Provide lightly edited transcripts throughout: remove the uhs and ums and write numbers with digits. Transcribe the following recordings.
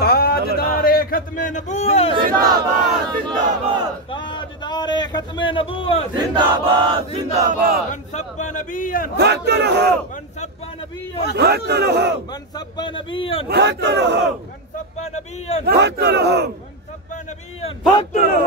تاجدار ختم نبوت زندہ باد زندہ باد تاجدار ختم نبوت زندہ باد زندہ باد من سب نبیا فاقتلہ من سب نبیا فاقتلہ من سب نبیا فاقتلہ من سب نبیا فاقتلہ من سب نبیا فاقتلہ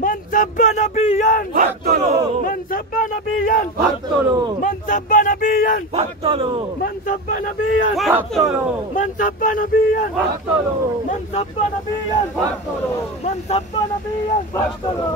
من سب نبیا فاقتلہ من سب نبیا فاقتلہ من سب نبیا فاقتلہ من سب نبیا فاقتلہ من سب نبیا فاقتلہ من سب نبیا فاقتلہ من سب نبیا فاقتلہ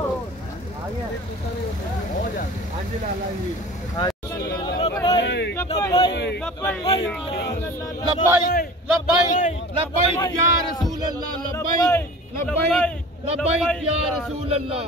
لبیک لبیک لبیک یا رسول اللہ لبیک لبیک لبیک یا رسول اللہ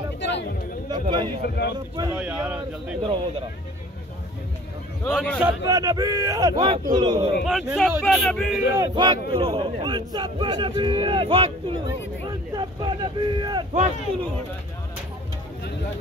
من سب نبیا فاقتلہ من سب نبیا فاقتلہ من سب نبیا فاقتلہ من سب نبیا فاقتلہ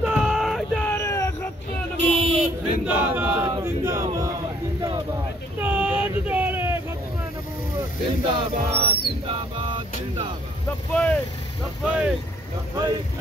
تاجدار ختم نبوت زندہ باد زندہ باد زندہ باد تاجدار ختم نبوت زندہ باد زندہ باد زندہ باد لبیک لبیک لبیک